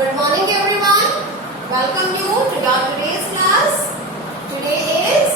Good morning everyone. Welcome you to today's class. Today is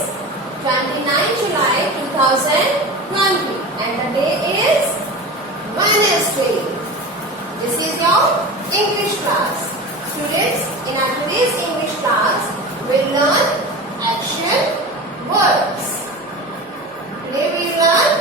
29 July 2020 and the day is Wednesday. This is your English class. Students, in our today's English class, we'll learn action words. Today we learn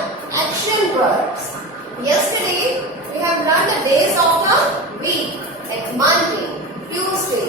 action words. Yesterday we have learned the days of the week like Monday, Tuesday,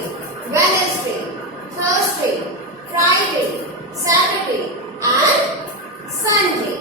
Wednesday, Thursday, Friday, Saturday and Sunday.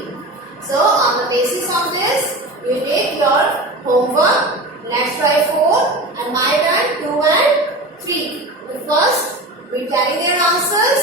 So on the basis of this, you take your homework. Let's try 4 and my turn 2 and 3. But first, we tally their answers.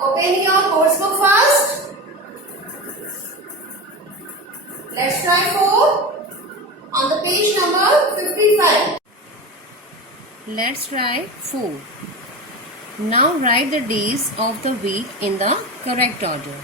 Open your course book first. Let's try 4 on the page number 55. Let's try 4. Now write the days of the week in the correct order.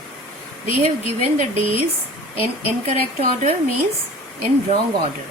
They have given the days in incorrect order, means in wrong order.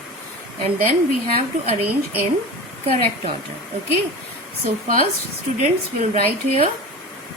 And then we have to arrange in correct order. Okay. So first students will write here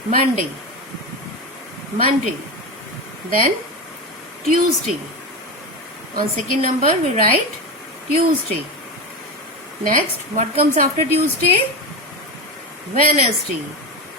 Monday. Monday. Then Tuesday. On second number we write Tuesday. Next, what comes after Tuesday? Wednesday.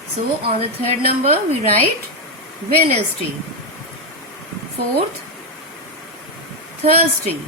So on the third number we write Wednesday. Fourth, Thursday.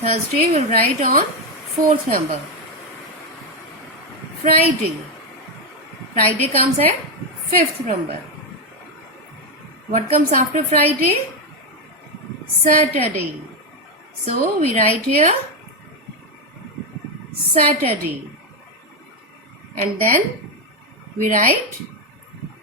Thursday we'll write on fourth number. Friday. Friday comes at fifth number. What comes after Friday? Saturday. So we write here Saturday. And then we write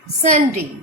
Sunday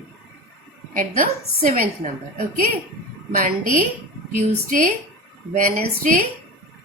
at the seventh number. Okay. Monday, Tuesday, Wednesday,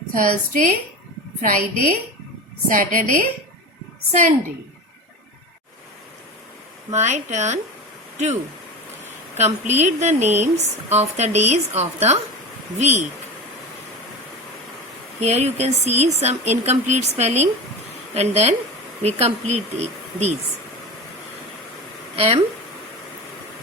Thursday, Friday, Saturday, Sunday. My turn 2. Complete the names of the days of the week. Here you can see some incomplete spelling and then we complete these. M,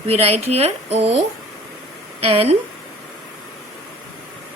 we write here O, N,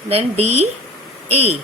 then D, A,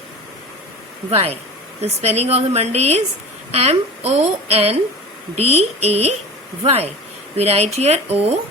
Y. The spelling of the Monday is M-O-N-D-A-Y. We write here O,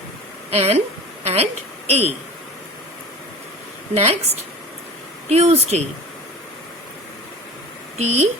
N and A. Next, Tuesday. T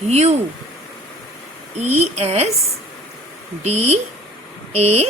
U E S D A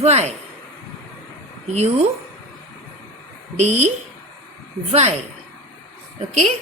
Y. U D Y. Okay.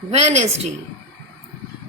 Wednesday.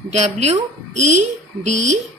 W E D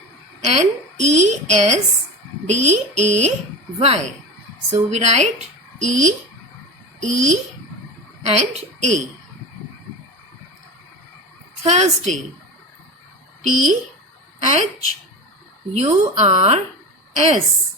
N E S D A Y. So we write E and A. Thursday. T H U R S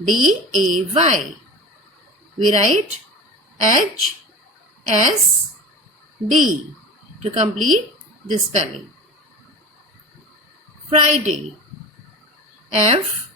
D A Y. We write H S D to complete this spelling. Friday. F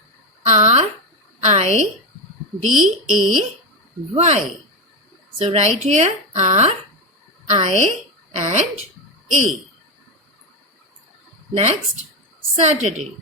R I D A Y. So write here R I and A. Next, Saturday.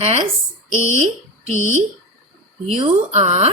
S A T U R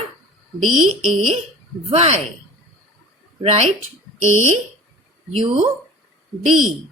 D A Y. Write A U D.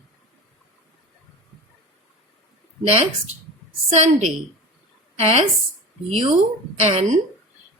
Next, Sunday. S U N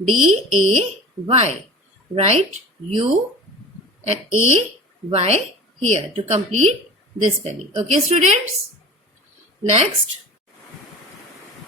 D A Y. Write U and A Y here to complete this spelling. Okay, students? Next,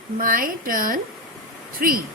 my turn 3.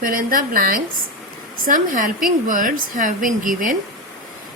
Fill in the blanks. Some helping words have been given.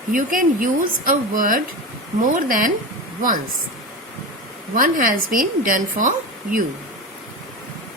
You can use a word more than once. One has been done for you.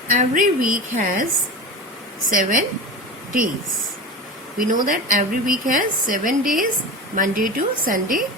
Every week has 7 days. We know that every week has 7 days, Monday to Sunday.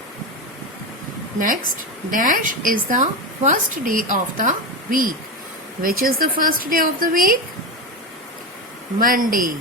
Next, dash is the first day of the week. Which is the first day of the week? Monday.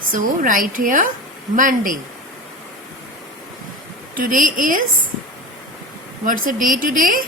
So write here Monday. Today is, what's the day today?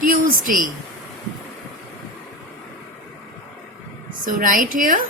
Tuesday. So write here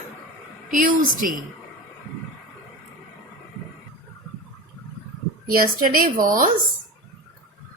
Tuesday. Yesterday was,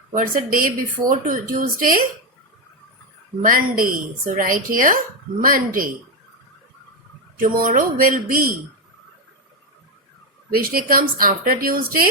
what's the day before Tuesday? Monday. So write here Monday. Tomorrow will be, which day comes after Tuesday?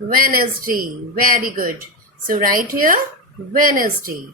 Wednesday. Very good. So write here Wednesday.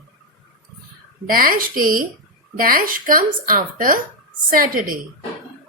Dash day, dash comes after Saturday.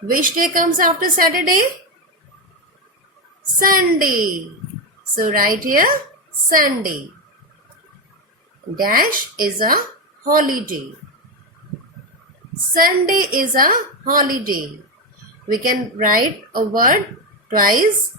Which day comes after Saturday? Sunday. So write here Sunday. Dash is a holiday. Sunday is a holiday. We can write a word twice.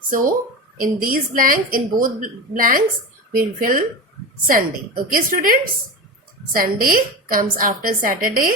So in these blanks, in both blanks, we'll fill Sunday. Okay, students? Sunday comes after Saturday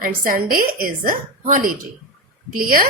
and Sunday is a holiday. Clear?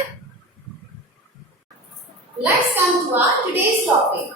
Let's come to our today's topic.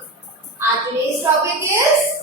Our today's topic is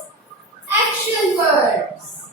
action words.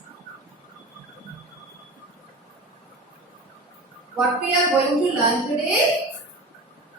What we are going to learn today?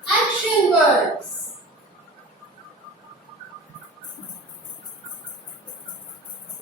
Action words.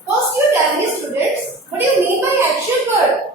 First you tell me, students, what do you mean by action word?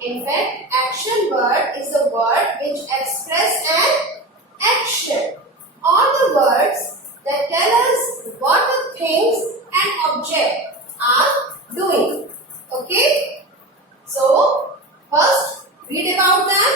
In fact, action word is a word which expresses an action, or the words that tell us what the things and object are doing. Okay? So, first read about them.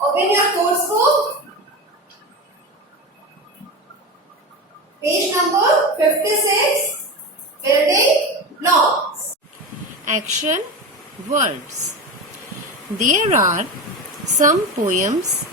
Open your course book. Page number 56. Building blocks. Action words. There are some poems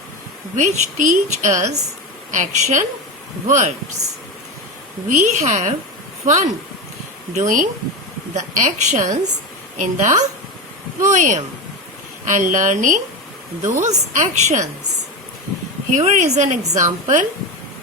which teach us action words. We have fun doing the actions in the poem and learning those actions. Here is an example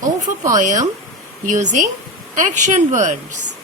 of a poem using action words.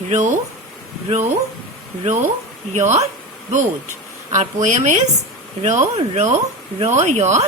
Row, row, row your boat. Our poem is row, row, row your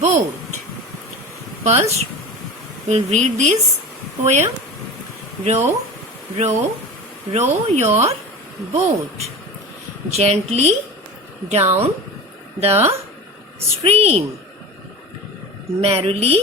boat. First, we'll read this poem. Row, row, row your boat gently down the stream. Merrily,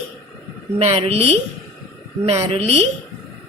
merrily, merrily,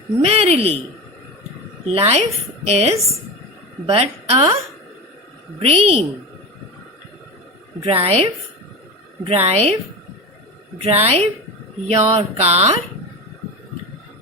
merrily. Life is but a dream. Drive, drive, drive your car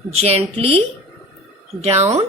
gently down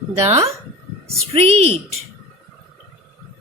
the street.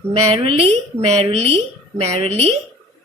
Merrily, merrily, merrily,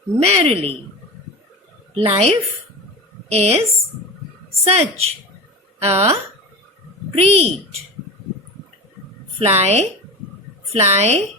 merrily. Life is such a treat. Fly, fly,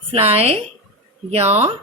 fly your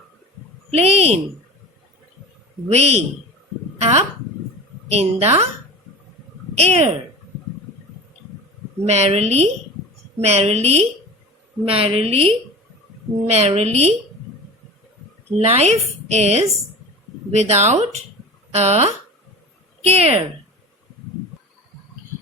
plane way up in the air. Merrily, merrily, merrily, merrily. Life is without a care.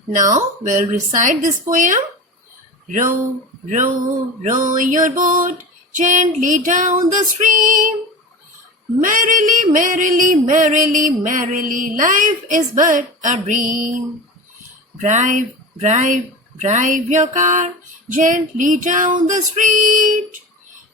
Now we'll recite this poem. Row, row, row your boat gently down the stream. Merrily, merrily, merrily, merrily, life is but a dream. Drive, drive, drive your car gently down the street.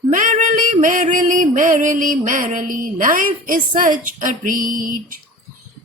Merrily, merrily, merrily, merrily, life is such a treat.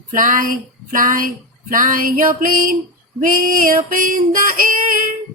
Fly, fly, fly your plane way up in the air.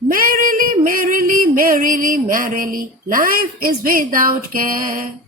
Merrily, merrily, merrily, merrily, life is without care.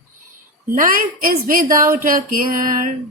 Life is without a care.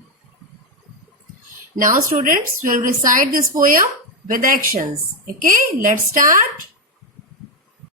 Now students will recite this poem with actions. Okay, let's start.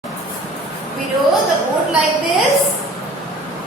We row the boat like this.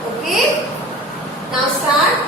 Okay. Now start.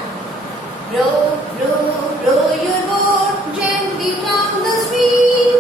Row, row, row your boat gently down the stream.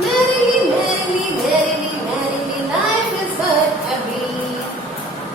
Merrily, merrily, merrily, merrily, life is but a dream.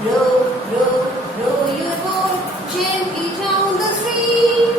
Row, row, row your boat gently down the stream.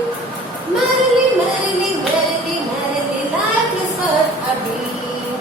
Merrily, merrily, merrily, merrily, life is but a dream.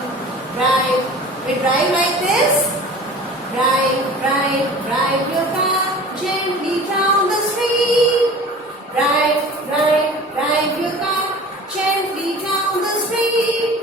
Drive, we drive like this. Drive, drive, drive your car gently down the street. Drive, drive, drive your car gently down the street.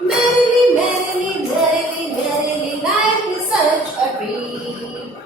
Merrily, merrily, merrily, merrily, life is such a treat.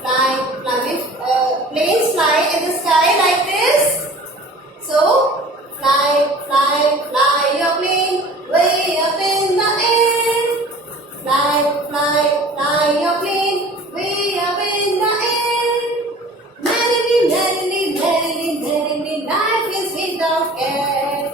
Fly, planes fly in the sky like this. So, fly, fly, fly your plane way up in the air. Fly, fly, fly your plane way up in the air. Merrily, merrily, merrily, merrily, life is without care.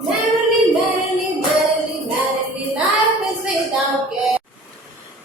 Merrily, merrily, merrily, merrily, life is without care.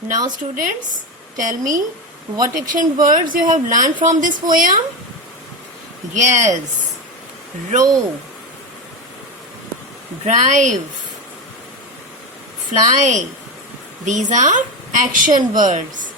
Now students, tell me what action words you have learned from this poem? Yes, row, drive, fly. These are action words.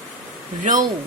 Row,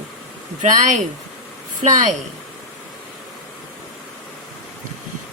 drive, fly.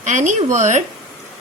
Any word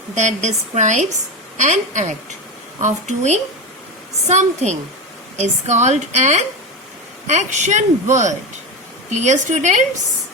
that describes an act of doing something is called an action word. Clear, students?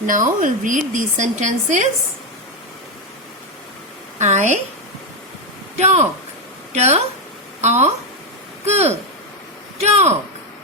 Now we'll read these sentences. I talk. Talk.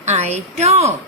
I talk.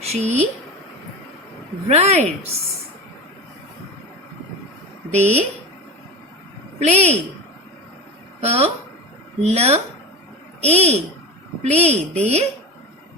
She rides. They play. Play. They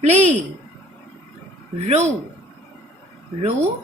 play. Row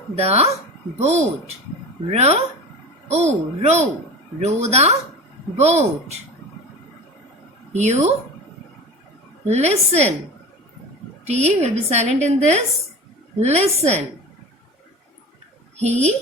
the boat. Row the boat. You listen. T will be silent in this. Listen. He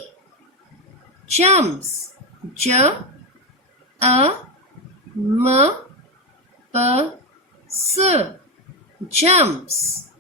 jumps. Jumps.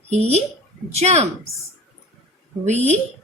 He jumps. We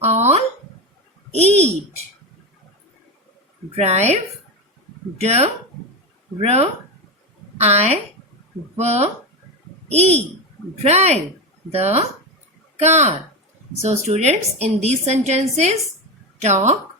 all eat. Drive. Drive the car. So students, in these sentences, talk,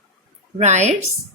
rides,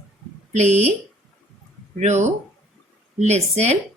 play, row, listen,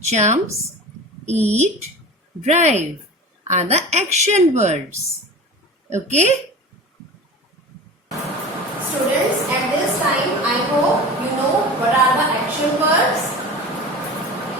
jumps, eat, drive are the action words. Okay? Students, at this time, I hope you know what are the action words.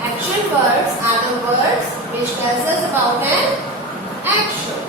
Action words are the words which tells us about an action.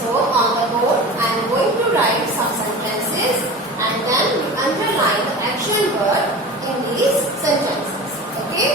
So, on the board, I am going to write some sentences and then we underline the action word in these sentences. Okay?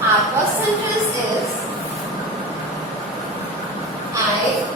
Our first sentence is I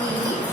eat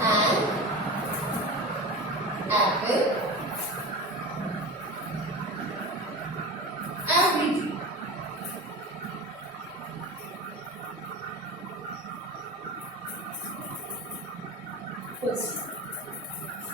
an apple every day.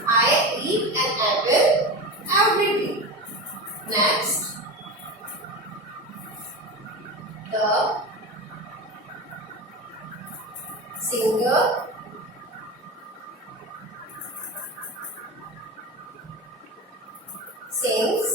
I eat an apple every day. Next, the singer sings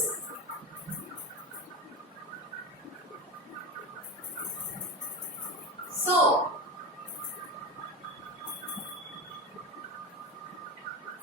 song.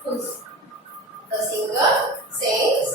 The singer sings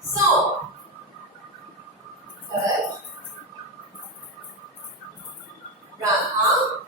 song. Third, Radha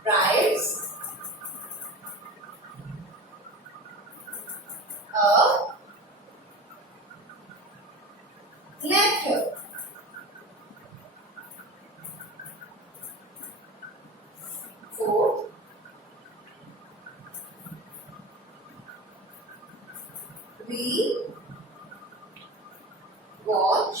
watch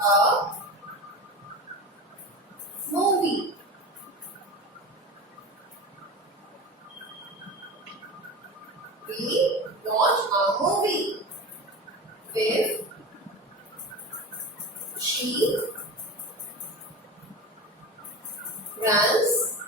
a movie. We watch a movie with she runs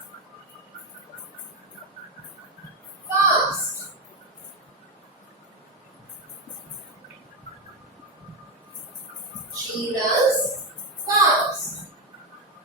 fast. She runs fast.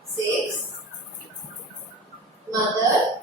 6. Mother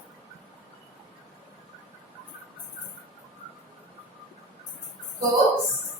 cooks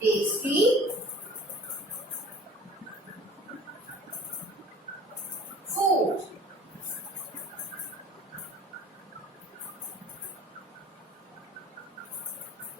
tasty food.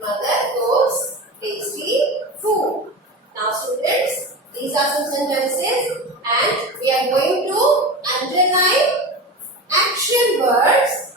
Mother cooks tasty food. Now students, these are some sentences and we are going to underline action words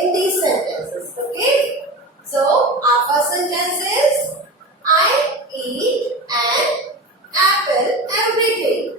in these sentences. Okay? So, our first sentence is I eat an apple every day.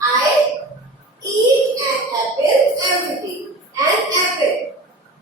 I eat an apple every day. An apple.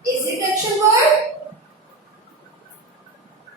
Is it action word?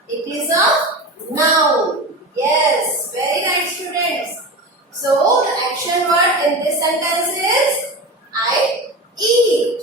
It is a noun. Yes, very right students. So, the action word in this sentence is I eat.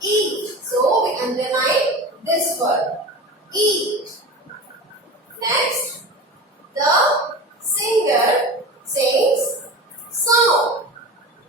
Eat. So, we underline this word. Eat. Next, the singer sings song.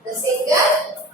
The singer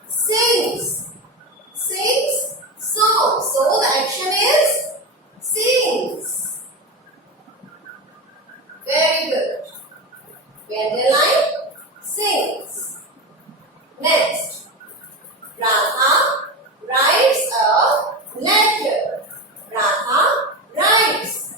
sings. Sings song. So, the action is sings. Very good. We underline sings. Next, Radha writes a letter. Radha writes.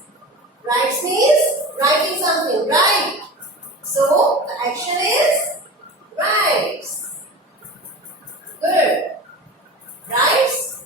Writes means writing something, right? So, the action is writes. Good. Writes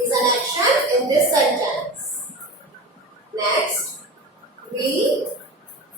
is an action in this sentence. Next, we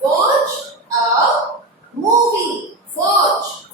watch a movie. Watch.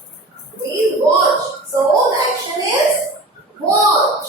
We watch. So, the action is watch.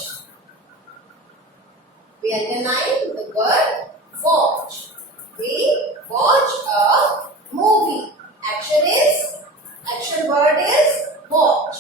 We underline the word watch. We watch a movie. Action word is watch.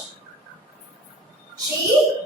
She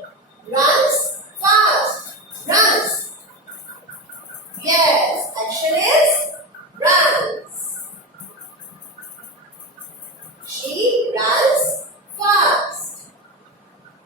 runs fast. Runs. Yes, action is runs. She runs fast.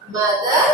Mother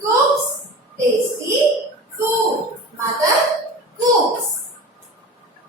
cooks tasty food. Mother cooks.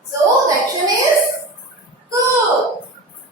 So, the action is cook.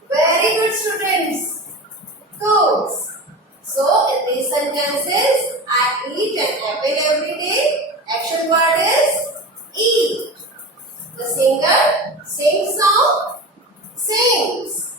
Very good students. Cooks. So, in these sentences, I eat an apple every day. Action word is eat. The singer sings song. Sings.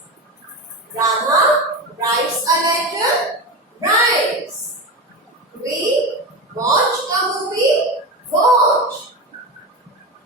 Rama writes a letter. Writes. We watch a movie. Watch.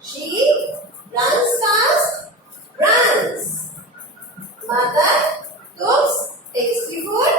She runs fast. Runs. Mother cooks tasty food.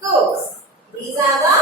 Cooks. These are the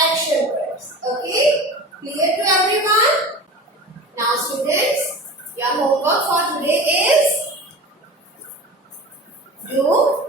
action words. Okay? Clear to everyone? Now students, your homework for today is do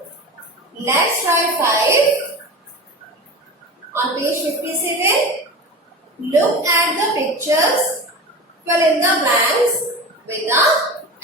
let's try 5 on page 57. Look at the pictures. Fill in the blanks with the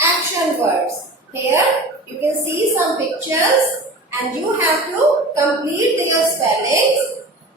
action words. Here you can see some pictures and you have to complete their spellings.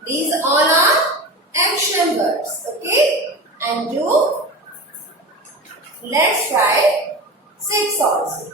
These all are action words. Okay? And do let's try 6 also.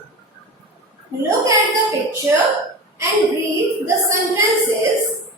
Look at the picture and read the sentences.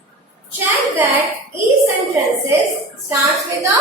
Check that each sentence starts with a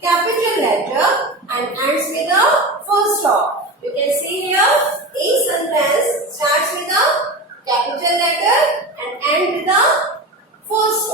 capital letter and ends with a full stop. You can see here each sentence starts with a capital letter and ends with a full stop.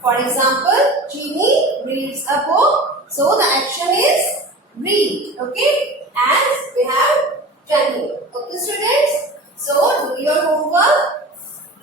For example, Chini reads a book. So the action is read. Okay. And we have 10 more. Okay, students. So do your homework.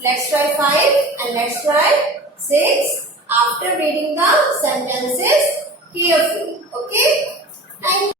Let's try 5 and let's try 6 after reading the sentences carefully. Okay. Thank you.